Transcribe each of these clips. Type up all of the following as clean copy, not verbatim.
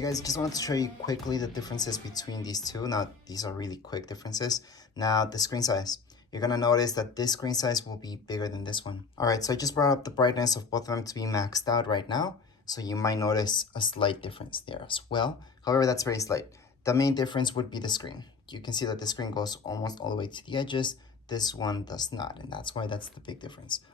Hey guys, just wanted to show you quickly the differences between these two. Now, these are really quick differences. Now, the screen size. You're gonna notice that this screen size will be bigger than this one. All right, so I just brought up the brightness of both of them to be maxed out right now. So you might notice a slight difference there as well. However, that's very slight. The main difference would be the screen. You can see that the screen goes almost all the way to the edges. This one does not, and that's why that's the big difference.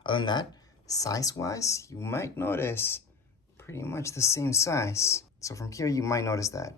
Other than that, size-wise, you might notice pretty much the same size. So from here, you might notice that.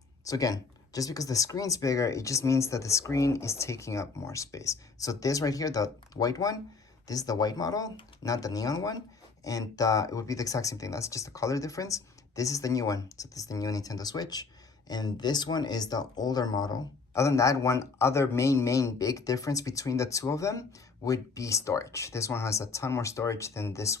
So again, just because the screen's bigger, it just means that the screen is taking up more space. So this right here, the white one, this is the white model, not the neon one. And it would be the exact same thing. That's just a color difference. This is the new one. So this is the new Nintendo Switch. And this one is the older model. Other than that, one other main big difference between the two of them would be storage. This one has a ton more storage than this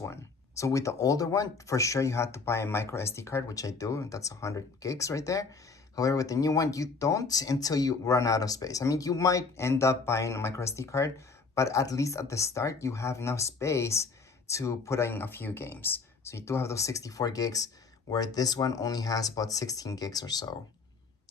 one. So with the older one, for sure you have to buy a micro SD card, which I do. That's 100 gigs right there. However, with the new one, you don't until you run out of space. I mean, you might end up buying a micro SD card, but at least at the start, you have enough space to put in a few games. So you do have those 64 gigs, where this one only has about 16 gigs or so.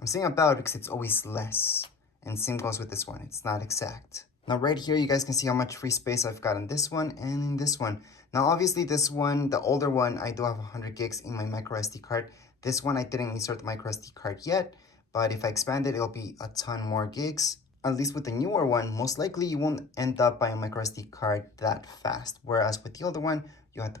I'm saying about because it's always less. And same goes with this one. It's not exact. Now right here, you guys can see how much free space I've got in this one and in this one. Now obviously this one, the older one, I do have 100 gigs in my micro SD card. This one I didn't insert the micro SD card yet, but if I expand it, it'll be a ton more gigs. At least with the newer one, most likely you won't end up buying a micro SD card that fast. Whereas with the older one, you have to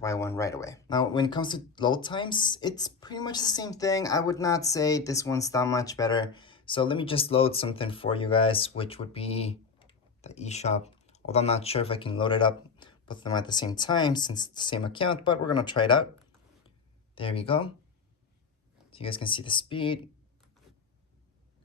buy one right away. Now, when it comes to load times, it's pretty much the same thing. I would not say this one's that much better. So let me just load something for you guys, which would be the eShop. Although I'm not sure if I can load it up, both of them at the same time since it's the same account, but we're gonna try it out. There we go. So you guys can see the speed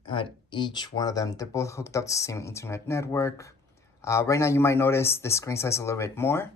at each one of them. They're both hooked up to the same internet network. Right now you might notice the screen size a little bit more.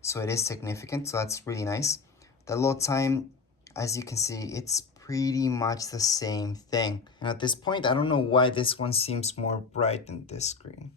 So it is significant, so that's really nice. The load time, as you can see, it's pretty much the same thing. And at this point, I don't know why this one seems more bright than this screen.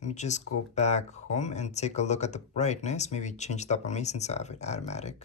Let me just go back home and take a look at the brightness. Maybe change it up on me since I have it automatic.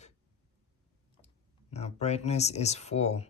Now brightness is full.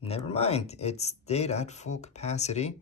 Never mind, it stayed at full capacity.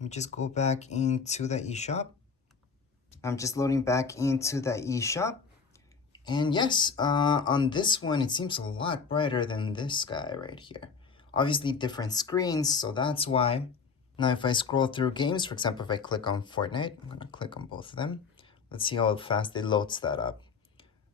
Let me just go back into the eShop. I'm just loading back into the eShop. And yes, on this one, it seems a lot brighter than this guy right here. Obviously different screens, so that's why. Now, if I scroll through games, for example, if I click on Fortnite, I'm gonna click on both of them. Let's see how fast it loads that up.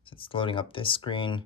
So it's loading up this screen.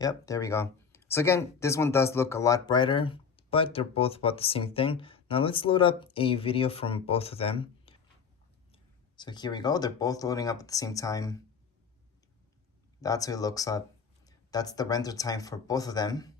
Yep, there we go. So again, this one does look a lot brighter, but they're both about the same thing. Now let's load up a video from both of them. So here we go, they're both loading up at the same time. That's how it looks up. That's the render time for both of them.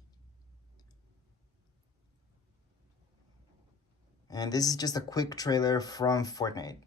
And this is just a quick trailer from Fortnite.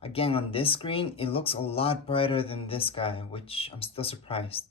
Again, on this screen, it looks a lot brighter than this guy, which I'm still surprised.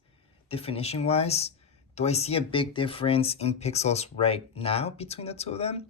Definition-wise, do I see a big difference in pixels right now between the two of them?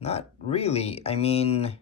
Not really. I mean,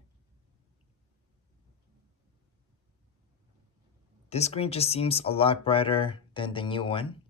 this screen just seems a lot brighter than the new one,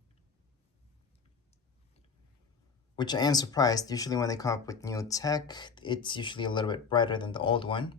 which I am surprised. Usually when they come up with new tech, it's usually a little bit brighter than the old one.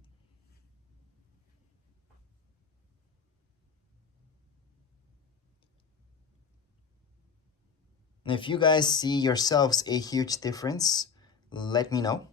And if you guys see yourselves a huge difference, let me know.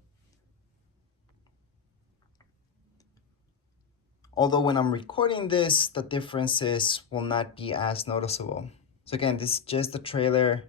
Although when I'm recording this, the differences will not be as noticeable. So again, this is just the trailer.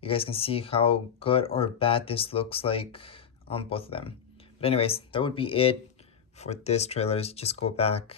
You guys can see how good or bad this looks like on both of them. But anyways, that would be it for this trailer. Just go back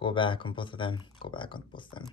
on both of them, go back on both of them.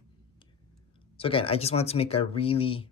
So again, I just wanted to make a really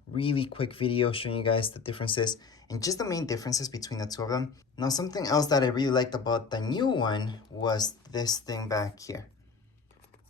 quick video showing you guys the differences and just the main differences between the two of them. Now, something else that I really liked about the new one was this thing back here.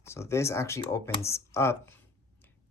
So this actually opens up,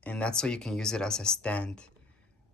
and that's so you can use it as a stand.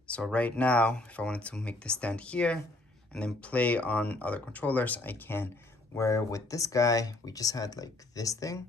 So right now, if I wanted to make the stand here and then play on other controllers, I can. Where with this guy, we just had like this thing,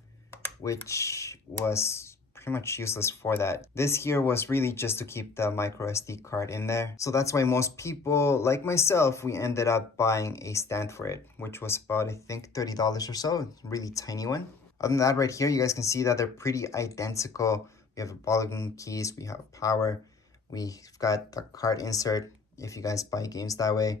which was pretty much useless for that. This here was really just to keep the micro SD card in there. So that's why most people, like myself, we ended up buying a stand for it, which was about, I think, $30 or so, really tiny one. Other than that, right here, you guys can see that they're pretty identical. We have a volume keys, we have power, we've got the card insert. If you guys buy games that way,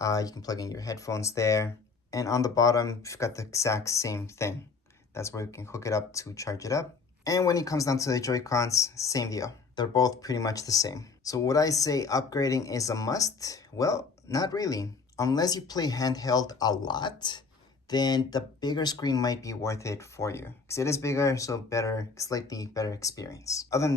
you can plug in your headphones there. And on the bottom, we've got the exact same thing. That's where you can hook it up to charge it up. And when it comes down to the Joy-Cons, same deal. They're both pretty much the same. So would I say upgrading is a must? Well, not really. Unless you play handheld a lot, then the bigger screen might be worth it for you. Because it is bigger, so better, slightly better experience. Other than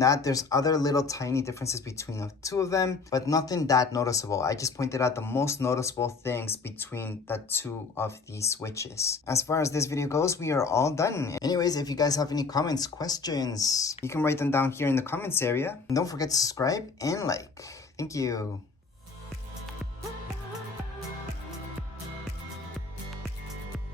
that, there's other little tiny differences between the two of them, but nothing that noticeable. I just pointed out the most noticeable things between the two of these switches. As far as this video goes, we are all done. Anyways, if you guys have any comments, questions, you can write them down here in the comments area. And don't forget to subscribe and like. Thank you.